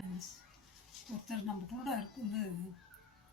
Friends, ஒருத்தர் நம்ம கூட இருந்து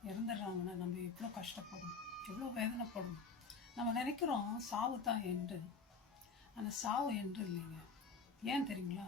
இறந்துடுறாங்கன்னா நம்ம எவ்வளோ கஷ்டப்படும், எவ்வளோ வேதனைப்படும். நம்ம நினைக்கிறோம் சாவு தான் என்று. ஆனால் சாவு என்று இல்லைங்க. ஏன் தெரியுங்களா?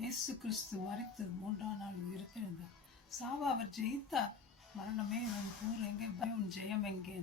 இயேசு கிறிஸ்து மரித்து 3ஆம் நாள் உயிர்த்தெழுந்தார். சாவை அவர் ஜெயித்தார். மரணமே உன் கூர் எங்கே, உன் ஜெயம் எங்கே?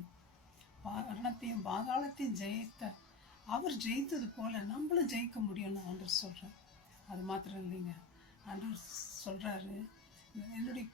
மரணத்தையும் பாதாளத்தையும் ஜெயித்தார். அவர் ஜெயித்தது போல நம்மளும் ஜெயிக்க முடியும்னு ஆண்டவர் சொல்கிறார். அது மாத்திரம் இல்லைங்க, ஆண்டவர் சொல்கிறாரு, என்னுடைய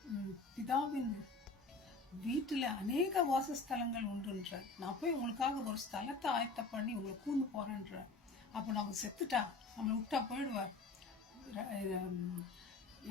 பிதாவின் வீட்டில் அநேக வாசஸ்தலங்கள் உண்டுன்றார். நான் போய் உங்களுக்காக ஒரு ஸ்தலத்தை ஆயத்த பண்ணி உங்களை கூண்டு போகிறேன்றார். அப்போ நம்ம செத்துட்டா நம்மளை விட்டா போயிடுவார்.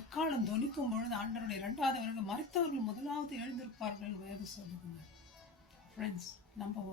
எக்காலம் தொனிக்கும் பொழுது ஆண்டவருடைய 2வது வருடம் மரித்தவர்கள் முதலாவது எழுந்திருப்பார்கள் வேறு சொல்லுதுங்க. ஃப்ரெண்ட்ஸ், நம்ம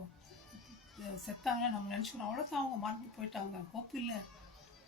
செத்தாங்க நம்ம நினச்சிக்கணும் அவ்வளோதான், அவங்க மறந்து போயிட்டாங்க, ஹோப் இல்லை,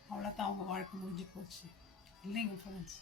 அவ்வளோதான், அவங்க வாழ்க்கை முடிஞ்சு போச்சு. இல்லைங்க ஃப்ரெண்ட்ஸ்,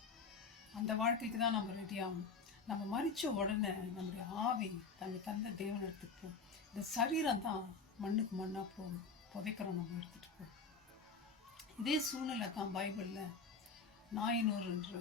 அந்த வாழ்க்கைக்கு தான் நம்ம ரெடி ஆகணும். நம்ம மறித்த உடனே நம்முடைய ஆவி தந்த தேவனிடத்துக்கு இந்த சரீரம் தான் மண்ணுக்கு மண்ணாக போகும், புதைக்கிறோம் நம்ம எடுத்துகிட்டு போகும். இதே சூழ்நிலை தான் பைபிளில் நாயனூர்ன்ற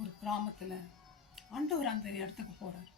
ஒரு கிராமத்தில் ஆண்டவர் அந்த இடத்துக்கு போகிறார்.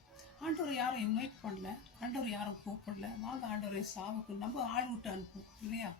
ஆண்டவர் யாரும் இன்வைட் பண்ணல, ஆண்டவர் யாரும் கூப்பிடல, வாங்க ஆண்டவரை சாவுக்கு நம்ம ஆள் விட்டு அனுப்புவோம் இல்லையா,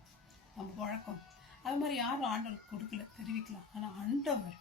நம்ம வழக்கம். அது மாதிரி யாரும் ஆண்டவருக்கு கொடுக்கல, தெரிவிக்கலாம். ஆனால் ஆண்டவர்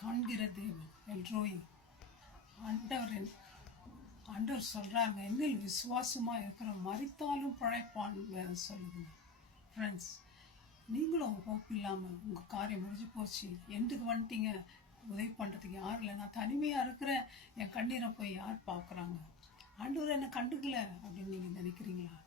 காண்கிற தேவன், எல்ரோய், ஆண்டவர் சொல்கிறாங்க, என்னில் விசுவாசமாக இருக்கிற மரித்தாலும் பிழைப்பான் வேறு சொல்லுதுங்க. ஃப்ரெண்ட்ஸ், நீங்களும் ஹோப் இல்லாமல் உங்கள் காரியம் முடிஞ்சு போச்சு, எண்டுக்கு வந்துட்டீங்க, உதவி பண்ணுறதுக்கு யாரும் இல்லை, நான் தனிமையாக இருக்கிறேன், என் கண்ணீரை போய் யார் பார்க்குறாங்க, ஆண்டவர் என்னை கண்டுக்கல அப்படின்னு நீங்கள் நினைக்கிறீங்களா?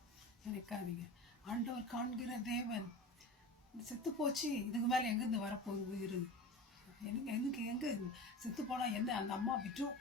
நினைக்காதீங்க. ஆண்டவர் காண்கிற தேவன். செத்து போச்சு, இதுக்கு மேலே எங்கேருந்து வரப்போகுது உயிர்? எங்கே செத்து போனால் என்ன? அந்த அம்மா விட்டும்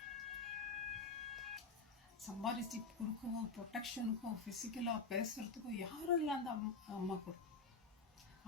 சம்பாதிச்சு கொடுக்கவும், ப்ரொடெக்ஷனுக்கும், ஃபிசிக்கலாக பேசுகிறதுக்கும் யாரும் இல்லை அந்த அம்மா கூட.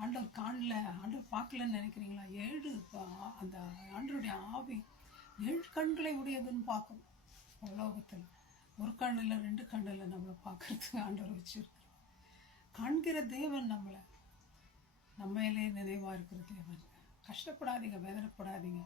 ஆண்டவர் காணல, ஆண்டவர் பார்க்கலன்னு நினைக்கிறீங்களா? அந்த ஆண்டவருடைய ஆவி 7 கண்களை உடையதுன்னு பார்க்கணும். உலோகத்தில் ஒரு கண் இல்லை, 2 கண் இல்லை, நம்மளை பார்க்கறதுக்கு ஆண்டவர் வச்சிருக்கிறோம். காண்கிற தேவன் நம்மளை, நம்மளே நினைவாக இருக்கிற தேவன். கஷ்டப்படாதீங்க, வேதனைப்படாதீங்க.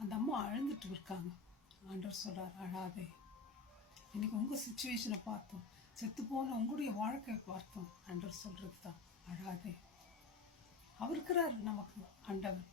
அந்த அம்மா அழுந்துட்டு இருக்காங்க. ஆண்டவர் சொல்கிறார், அழாதே. இன்னைக்கு உங்கள் சுச்சுவேஷனை பார்த்தோம், செத்து போன உங்களுடைய வாழ்க்கையை பார்த்தோம். ஆண்டவர் சொல்கிறது தான், அழாதே. அவர் இருக்கிறார் நமக்கு. ஆண்டவர்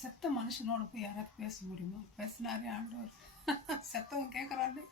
செத்த மனுஷனோட போய் யாராவது பேச முடியுமா? பேசினாரே ஆண்டவர். செத்தவன் கேட்குறாரு,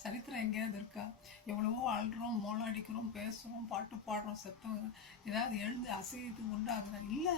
சரித்திரம் எங்கேயாவது இருக்கா? எவ்வளவோ அழுறோம், மோளாடிக்கிறோம், பேசுகிறோம், பாட்டு பாடுறோம், செத்தவங்க ஏதாவது எழுந்து அசையது உண்டாகுதா? இல்லை,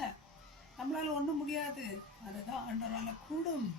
நம்மளால ஒன்றும் முடியாது. அதுதான் ஆண்டவரால் கூடும்.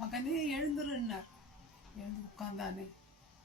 மகனே எழுந்துருன்னார். எழுந்து உட்கார்ந்தானே,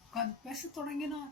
உட்காந்து பேச தொடங்கினான்.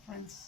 ஃப்ரெண்ட்ஸ்,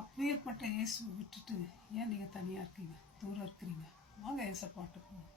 அப்பேற்பட்ட இயேசுவை விட்டுட்டு ஏன் நீங்கள் தனியாக இருக்கீங்க, தூரம் இருக்கிறீங்க? வாங்க ஏசப்பாட்டு போவோம்.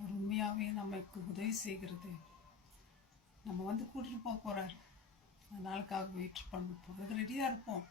ஒரு உண்மையாகவே நமக்கு உதவி செய்கிறது. நம்ம வந்து கூட்டிகிட்டு போக போகிறாரு. நாளுக்காக வெயிட் பண்ணிப்போம், அதுக்கு ரெடியாக இருப்போம்.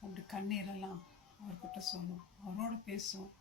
அப்படி கண்ணீரெல்லாம் அவர்கிட்ட சொல்லுவோம், அவரோட பேசுவோம்,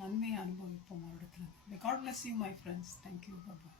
நன்மையை அனுபவிப்போம் அவரிடத்துல. God bless you, my friends. Thank you. Bye-bye.